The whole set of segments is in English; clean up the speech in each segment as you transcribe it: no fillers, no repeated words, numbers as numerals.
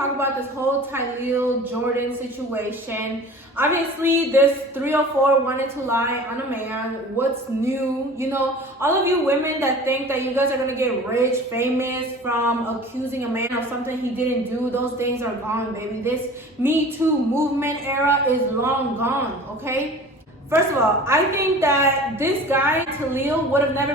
talk about this whole Jourdin situation. Obviously, this 304 wanted to lie on a man. What's new? You know, all of you women that think that you guys are going to get rich, famous from accusing a man of something he didn't do, those things are gone, baby. This Me Too movement era is long gone, okay? First of all, I think that this guy, Talil, would have never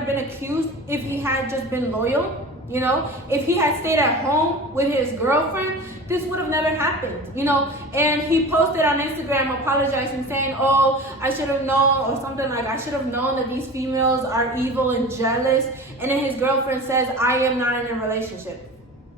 been accused if he had just been loyal. You know, if he had stayed at home with his girlfriend, this would have never happened, you know. And he posted on Instagram apologizing, saying, oh, I should have known, or something like, I should have known that these females are evil and jealous. And then his girlfriend says, I am not in a relationship.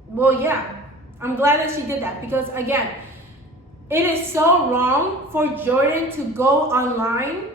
Well, yeah, I'm glad that she did that, because again, it is so wrong for Jourdin to go online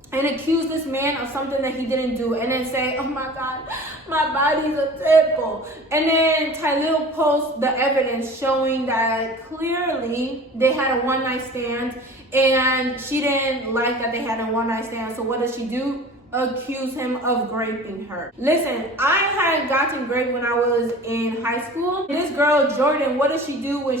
and accuse this man of something that he didn't do, and then say, oh my God, my body's a temple. And then Talil posts the evidence showing that clearly they had a one-night stand, and she didn't like that they had a one-night stand. So what does she do? Accuse him of raping her. Listen, I had gotten raped when I was in high school. This girl, Jourdin, what does she do when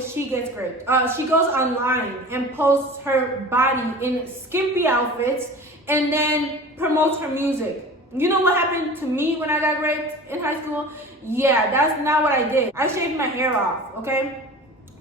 she gets raped? She goes online and posts her body in skimpy outfits and then promotes her music. You know what happened to me when I got raped in high school? Yeah, that's not what I did. I shaved my hair off, okay?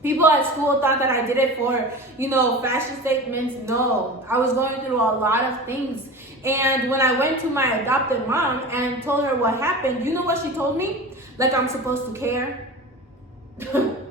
People at school thought that I did it for, you know, fashion statements. No, I was going through a lot of things. And when I went to my adopted mom and told her what happened, you know what she told me? Like I'm supposed to care.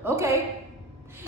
Okay.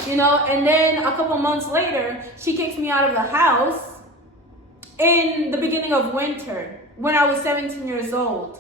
You know, and then a couple months later, she kicks me out of the house in the beginning of winter when I was 17 years old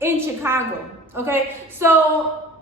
in Chicago. Okay, so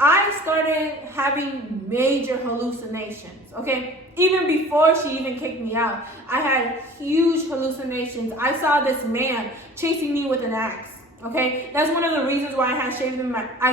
I started having major hallucinations. Okay, even before she even kicked me out, I had huge hallucinations. I saw this man chasing me with an axe. Okay, that's one of the reasons why I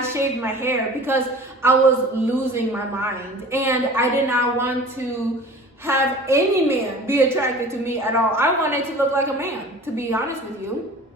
shaved my hair, because I was losing my mind and I did not want to have any man be attracted to me at all. I wanted to look like a man, to be honest with you.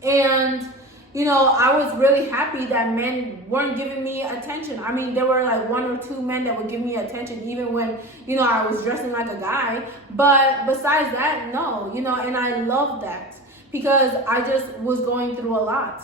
And, you know, I was really happy that men weren't giving me attention. I mean, there were like one or two men that would give me attention even when, you know, I was dressing like a guy. But besides that, no, you know, and I love that because I just was going through a lot.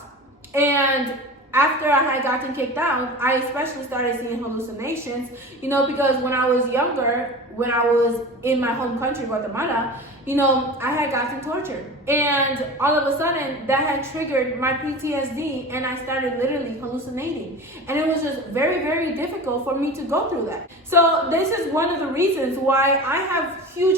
And after I had gotten kicked out, I especially started seeing hallucinations, you know, because when I was younger, when I was in my home country, Guatemala, you know, I had gotten tortured. And all of a sudden, that had triggered my PTSD, and I started literally hallucinating. And it was just very, very difficult for me to go through that. So this is one of the reasons why I have huge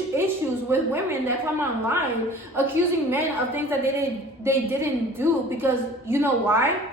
issues with women that come online accusing men of things that they didn't do, because you know why?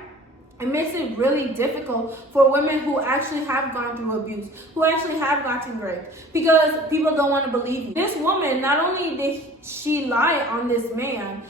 It makes it really difficult for women who actually have gone through abuse, who actually have gotten raped, because people don't want to believe you. This woman, not only did she lie on this man,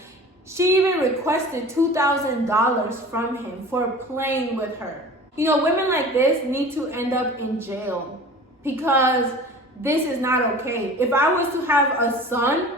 she even requested $2,000 from him for playing with her. You know, women like this need to end up in jail, because this is not okay. If I was to have a son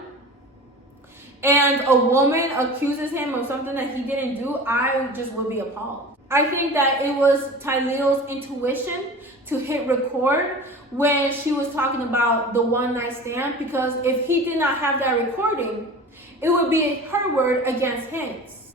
and a woman accuses him of something that he didn't do, I just would be appalled. I think that it was Talil's intuition to hit record when she was talking about the one-night stand, because if he did not have that recording, it would be her word against his.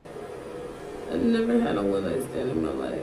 I've never had a one-night stand in my life.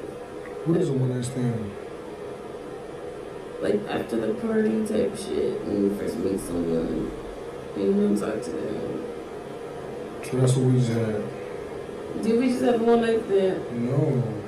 What is a one-night stand? Like after the party type shit, when you first meet someone, and you don't talk to them. So that's what we just had. Did we just have a one-night stand? No.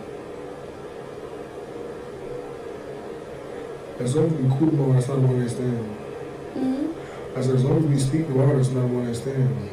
As long as we cool about it, that's not a one-night stand. I said, as long as we speak about it, it's not a one-night stand.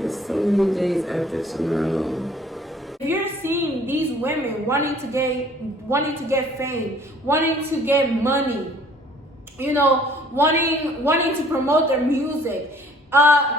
It's so many days after tomorrow. If you're seeing these women wanting to get fame, wanting to get money, you know, wanting to promote their music,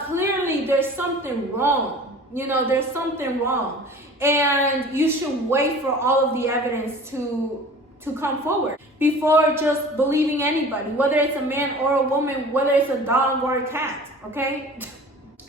clearly there's something wrong. You know, there's something wrong. And you should wait for all of the evidence to come forward before just believing anybody, whether it's a man or a woman, whether it's a dog or a cat, okay?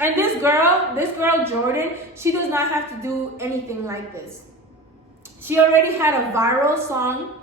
And this girl, Jourdin, she does not have to do anything like this. She already had a viral song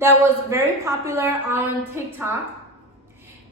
that was very popular on TikTok.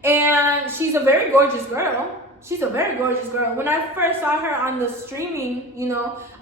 And she's a very gorgeous girl. She's a very gorgeous girl. When I first saw her on the streaming,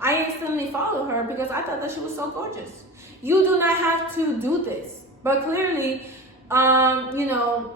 I instantly followed her because I thought that she was so gorgeous. You do not have to do this. But clearly,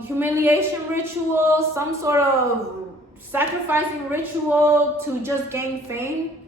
humiliation ritual, some sort of sacrificing ritual to just gain fame.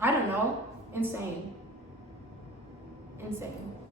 I don't know. Insane. Insane.